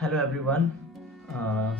Hello everyone.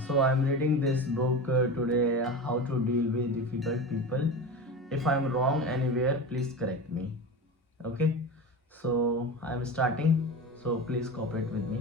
So I'm reading this book today, How to Deal with Difficult People. If I'm wrong anywhere, please correct me. Okay. So I'm starting. So please cooperate with me.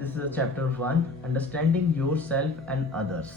This is chapter one, understanding yourself and others.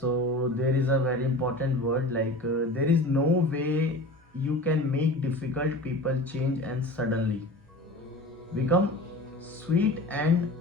So there is a very important word there is no way you can make difficult people change and suddenly become sweet and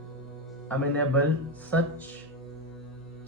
amenable. Such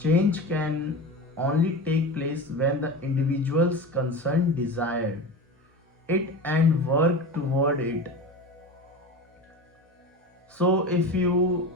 change can only take place when the individuals concerned desire it and work toward it. So, if you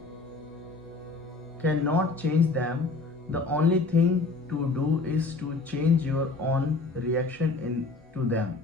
cannot change them, the only thing to do is to change your own reaction to them.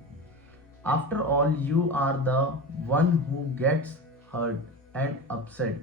After all, you are the one who gets hurt and upset,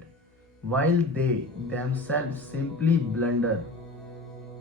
while they themselves simply blunder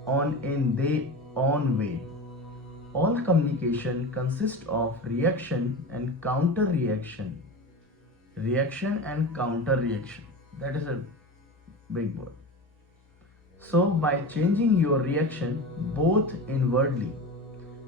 on in their own way. All communication consists of reaction and counter reaction. Reaction and counter reaction. That is a big word. So, by changing your reaction both inwardly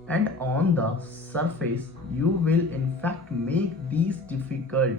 and on the surface, you will in fact make these difficult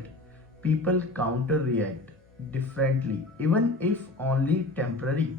people counter react differently, even if only temporary.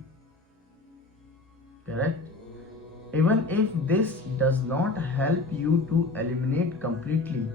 Correct? Even if this does not help you to eliminate completely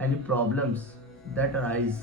any problems that arise,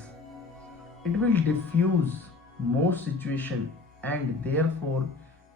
it will diffuse most situations and therefore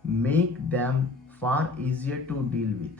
make them far easier to deal with.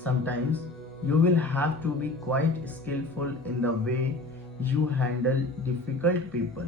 Sometimes you will have to be quite skillful in the way you handle difficult people.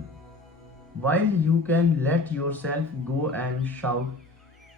While you can let yourself go and shout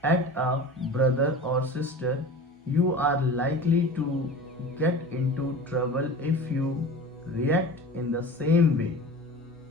at a brother or sister, you are likely to get into trouble if you react in the same way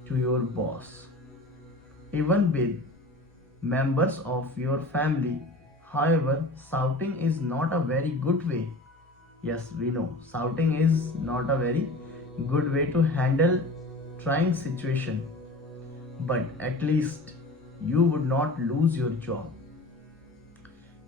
to your boss. Even with members of your family, however, shouting is not a very good way. Yes, we know shouting is not a very good way to handle trying situation, but at least you would not lose your job.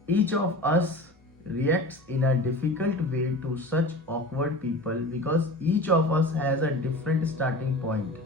Each of us reacts in a difficult way to such awkward people because each of us has a different starting point.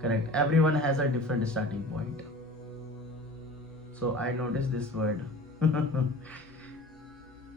Correct. Everyone has a different starting point. So I noticed this word.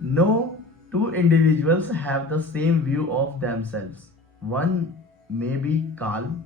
No two individuals have the same view of themselves. One may be calm,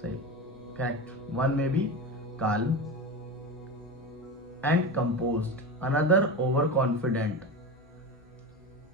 say, correct. One may be calm and composed, another overconfident,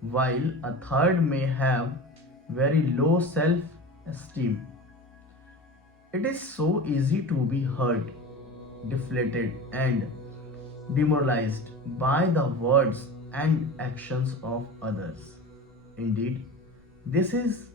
while a third may have very low self esteem. It is so easy to be hurt, deflated, and demoralized by the words and actions of others. Indeed, this is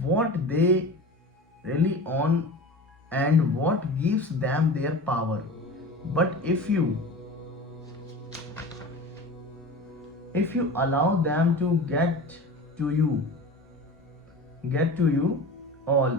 what they rely on and what gives them their power. But if you allow them to to you get to you, all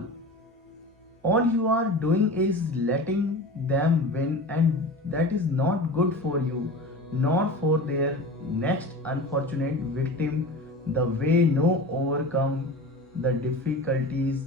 all you are doing is letting them win, and that is not good for you nor for their next unfortunate victim. The way no overcome the difficulties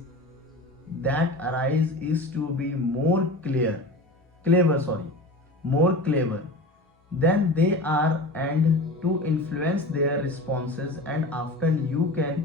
that arise is to be more clever than they are and to influence their responses, and often you can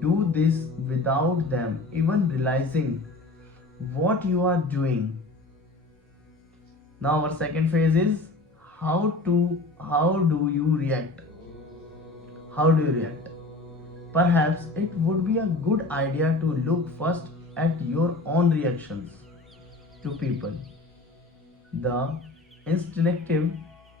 do this without them even realizing what you are doing. Now our second phase is how do you react? How do you react? Perhaps it would be a good idea to look first at your own reactions to people. The instinctive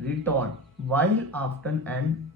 retort, while often an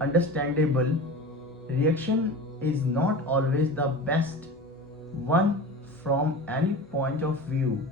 understandable reaction, is not always the best one from any point of view.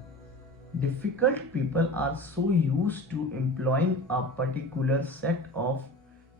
Difficult people are so used to employing a particular set of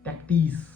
tactics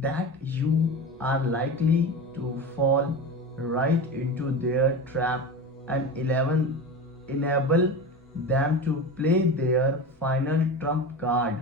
that you are likely to fall right into their trap and enable them to play their final trump card.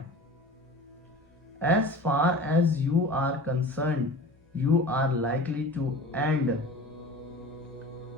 As far as you are concerned, you are likely to end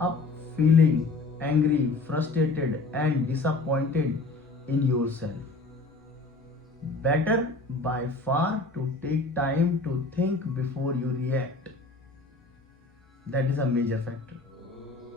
up feeling angry, frustrated, and disappointed in yourself. Better by far to take time to think before you react. That is a major factor.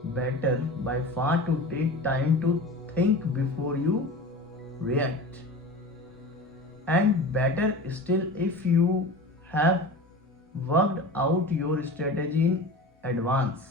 Better by far to take time to think before you react. And better still if you have worked out your strategy in advance.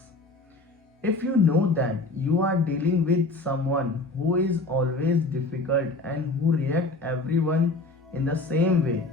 If you know that you are dealing with someone who is always difficult and who react everyone in the same way,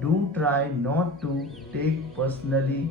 do try not to take personally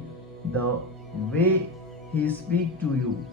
the way he speak to you.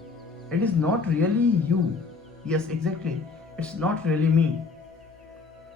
It is not really you. Yes, exactly. It's not really me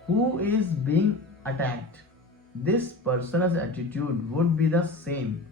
who is being attacked. This person's attitude would be the same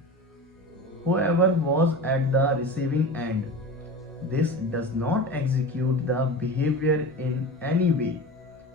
whoever was at the receiving end. This does not execute the behavior in any way,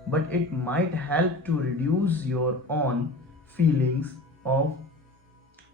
but it might help to reduce your own feelings of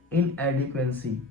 inadequacy.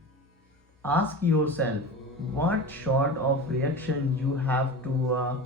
Ask yourself what sort of reaction you have to a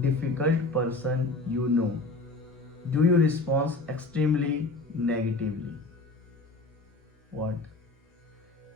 difficult person you know. Do you respond extremely negatively? What?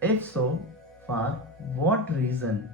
If so, for what reason?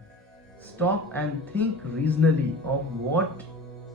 Stop and think reasonably of what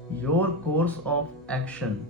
your course of action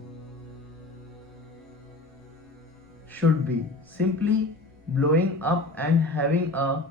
should be. Simply blowing up and having a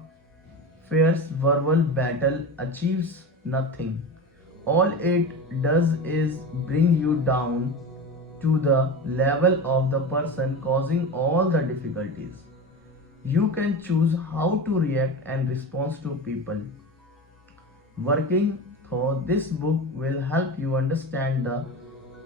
fierce verbal battle achieves nothing. All it does is bring you down to the level of the person causing all the difficulties. You can choose how to react and respond to people. Working through this book will help you understand the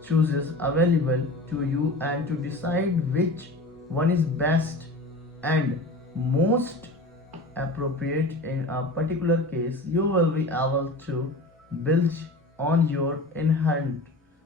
choices available to you and to decide which one is best and most appropriate in a particular case. You will be able to build on your inherent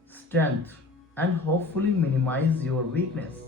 strength and hopefully minimize your weakness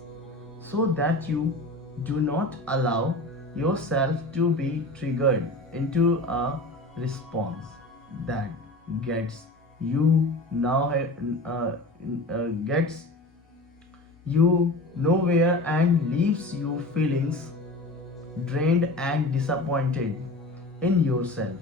so that you do not allow yourself to be triggered into a response that gets you now gets you nowhere and leaves you feelings drained and disappointed in yourself.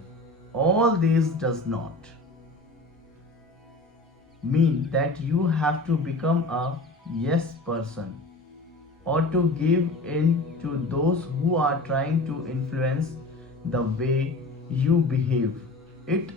All this does not mean that you have to become a yes person or to give in to those who are trying to influence the way you behave. It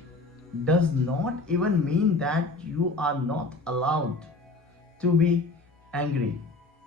does not even mean that you are not allowed to be angry.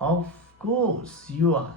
Of course, you are.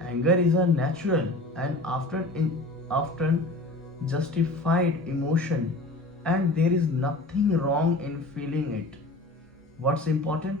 Anger is a natural and often justified emotion, and there is nothing wrong in feeling it. What's important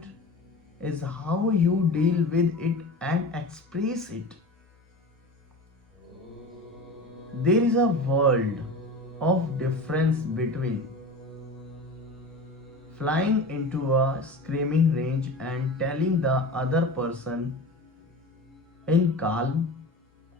is how you deal with it and express it. There is a world of difference between flying into a screaming range and telling the other person in calm,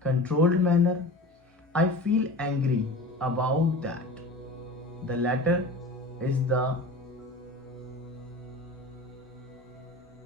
controlled manner, I feel angry about that. The latter is the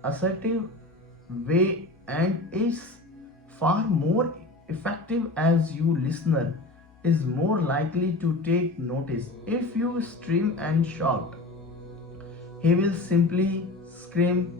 assertive way and is far more effective as you listener is more likely to take notice. If you scream and shout, he will simply scream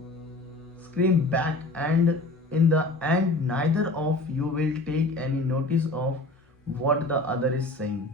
back, and in the end neither of you will take any notice of what the other is saying.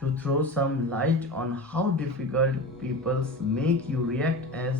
To throw some light on how difficult people make you react as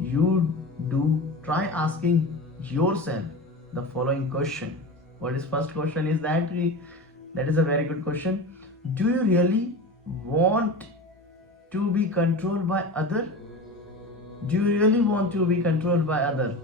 you do, try asking yourself the following question. What is first question is that is a very good question. Do you really want to be controlled by other? Do you really want to be controlled by other?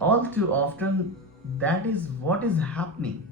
All too often that is what is happening.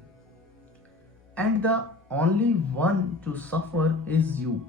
And the only one to suffer is you.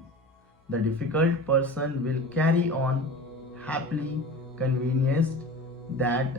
The difficult person will carry on happily, convinced that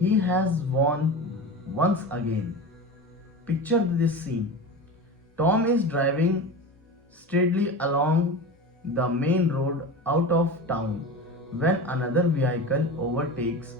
he has won once again. Picture this scene. Tom is driving steadily along the main road out of town when another vehicle overtakes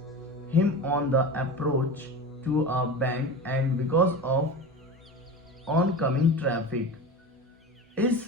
him on the approach to a bank, and because of oncoming traffic is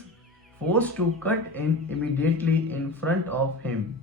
forced to cut in immediately in front of him.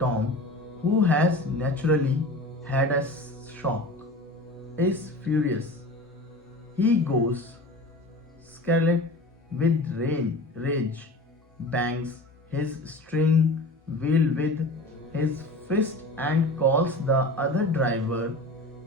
Tom, who has naturally had a shock, is furious. He goes scarlet with rage, bangs his steering wheel with his fist, and calls the other driver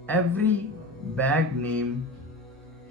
every bad name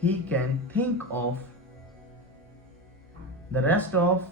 he can think of. The rest of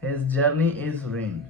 his journey is ruined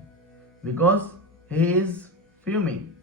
because he is fuming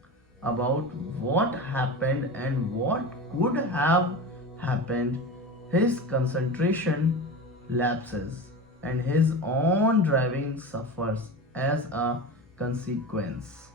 about what happened and what could have happened. His concentration lapses and his own driving suffers as a consequence.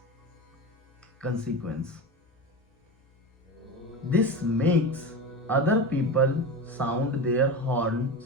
This makes other people sound their horns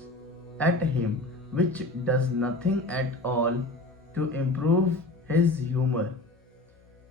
at him, which does nothing at all to improve his humor.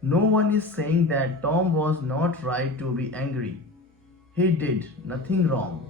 No one is saying that Tom was not right to be angry. He did nothing wrong.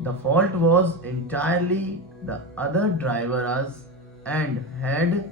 The fault was entirely the other driver's, and had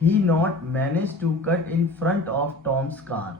he not managed to cut in front of Tom's car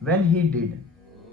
when he did,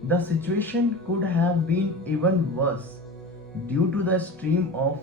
the situation could have been even worse due to the stream of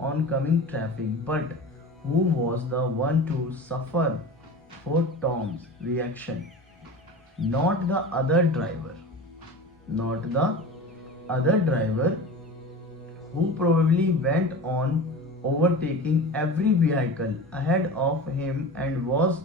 oncoming traffic. But who was the one to suffer for Tom's reaction? Not the other driver. Not the other driver, who probably went on overtaking every vehicle ahead of him and was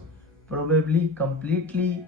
probably completely